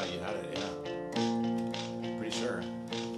thought you had it, yeah. Pretty sure.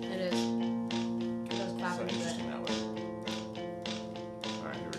It is. It does clap So into interesting it. that way. Alright, here we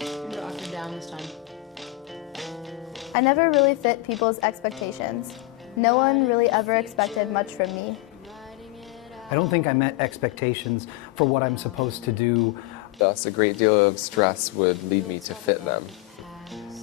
go. You're up or down this time. I never really fit people's expectations. No one really ever expected much from me. I don't think I met expectations for what I'm supposed to do. Thus, a great deal of stress would lead me to fit them.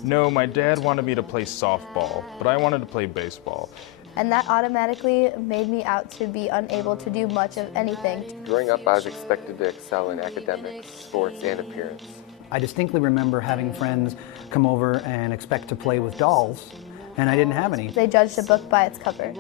No, my dad wanted me to play softball, but I wanted to play baseball. And that automatically made me out to be unable to do much of anything. Growing up, I was expected to excel in academics, sports, and appearance. I distinctly remember having friends come over and expect to play with dolls, and I didn't have any. They judged a book by its cover.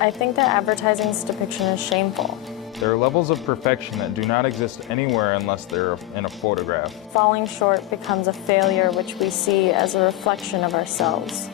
I think that advertising's depiction is shameful. There are levels of perfection that do not exist anywhere unless they're in a photograph. Falling short becomes a failure which we see as a reflection of ourselves.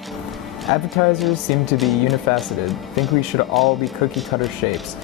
Advertisers seem to be unifaceted, think we should all be cookie-cutter shapes.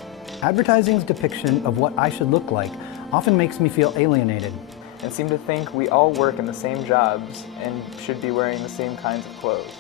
Advertising's depiction of what I should look like often makes me feel alienated. And seem to think we all work in the same jobs and should be wearing the same kinds of clothes.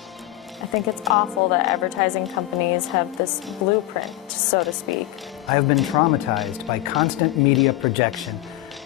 I think it's awful that advertising companies have this blueprint, so to speak. I have been traumatized by constant media projection.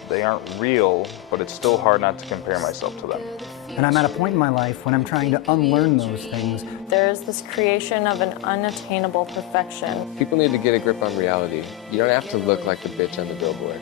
They aren't real, but it's still hard not to compare myself to them. And I'm at a point in my life when I'm trying to unlearn those things. There's this creation of an unattainable perfection. People need to get a grip on reality. You don't have to look like the bitch on the billboard.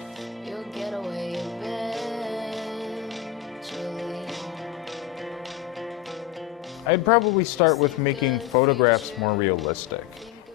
I'd probably start with making photographs more realistic.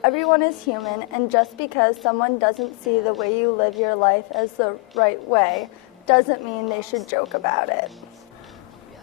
Everyone is human, and just because someone doesn't see the way you live your life as the right way doesn't mean they should joke about it.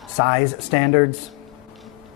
Size standards,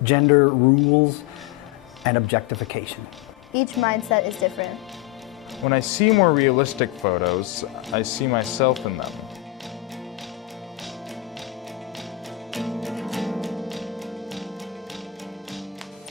gender rules, and objectification. Each mindset is different. When I see more realistic photos, I see myself in them.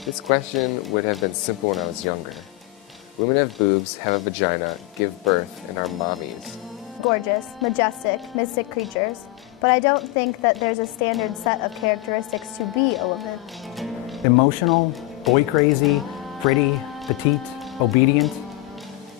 This question would have been simple when I was younger. Women have boobs, have a vagina, give birth, and are mommies. Gorgeous, majestic, mystic creatures. But I don't think that there's a standard set of characteristics to be a woman. Emotional, boy crazy, pretty, petite, obedient.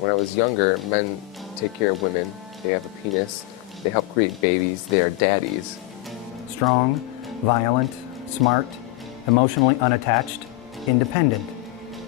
When I was younger, men take care of women. They have a penis. They help create babies. They are daddies. Strong, violent, smart, emotionally unattached, independent.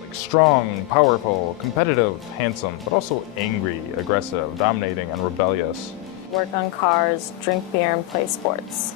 Like strong, powerful, competitive, handsome, but also angry, aggressive, dominating, and rebellious. Work on cars, drink beer, and play sports.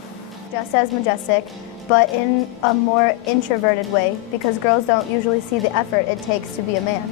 Just as majestic, but in a more introverted way, because girls don't usually see the effort it takes to be a man.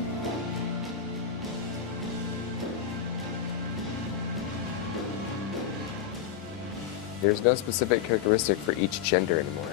There's no specific characteristic for each gender anymore.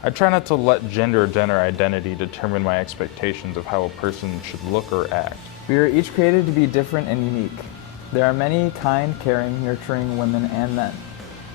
I try not to let gender or gender identity determine my expectations of how a person should look or act. We are each created to be different and unique. There are many kind, caring, nurturing women and men.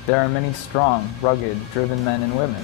There are many strong, rugged, driven men and women.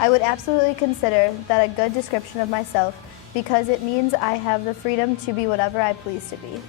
I would absolutely consider that a good description of myself because it means I have the freedom to be whatever I please to be.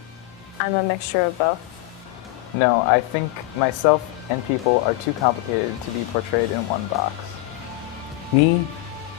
I'm a mixture of both. No, I think myself and people are too complicated to be portrayed in one box. Me,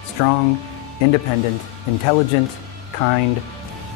strong, independent, intelligent, kind.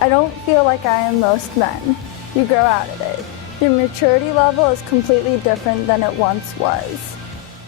I don't feel like I am most men. You grow out of it. Your maturity level is completely different than it once was.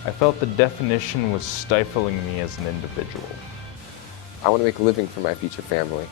I felt the definition was stifling me as an individual. I want to make a living for my future family.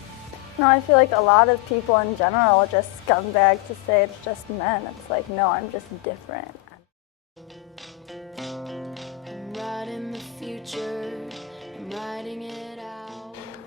No, I feel like a lot of people in general are just scumbag to say it's just men. It's like, no, I'm just different.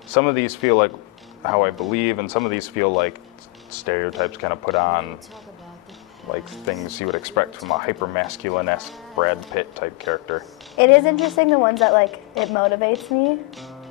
Some of these feel like how I believe, and some of these feel like stereotypes kind of put on, like things you would expect from a hyper-masculine-esque Brad Pitt type character. It is interesting, the ones that it motivates me,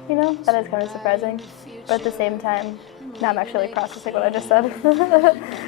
you know? That is kind of surprising. But at the same time, now I'm actually processing what I just said.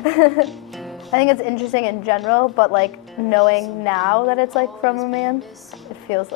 I think it's interesting in general, but knowing now that it's from a man, it feels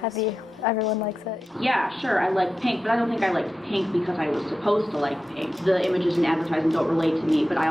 happy everyone likes it. Yeah, sure, I like pink, but I don't think I liked pink because I was supposed to like pink. The images in advertising don't relate to me, but I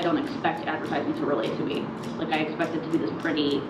don't expect advertising to relate to me. Like, I expect it to be this pretty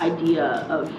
idea of,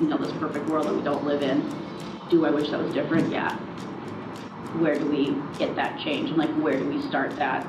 you know, this perfect world that we don't live in. Do I wish that was different? Yeah. Where do we get that change? And like, where do we start that?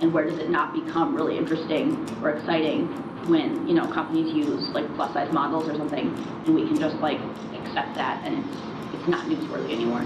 And where does it not become really interesting or exciting when, you know, companies use like plus size models or something, and we can just like accept that, and it's not newsworthy anymore.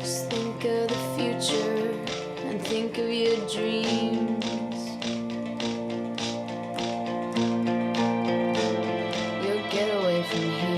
Just think of the future and think of your dreams. You'll get away from here.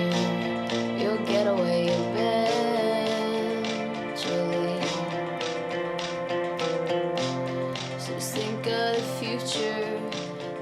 You'll get away eventually. So just think of the future.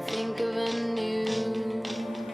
Think of a new.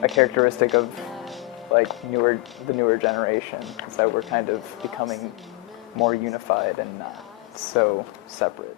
A characteristic of like the newer generation is that we're kind of becoming more unified and not so separate.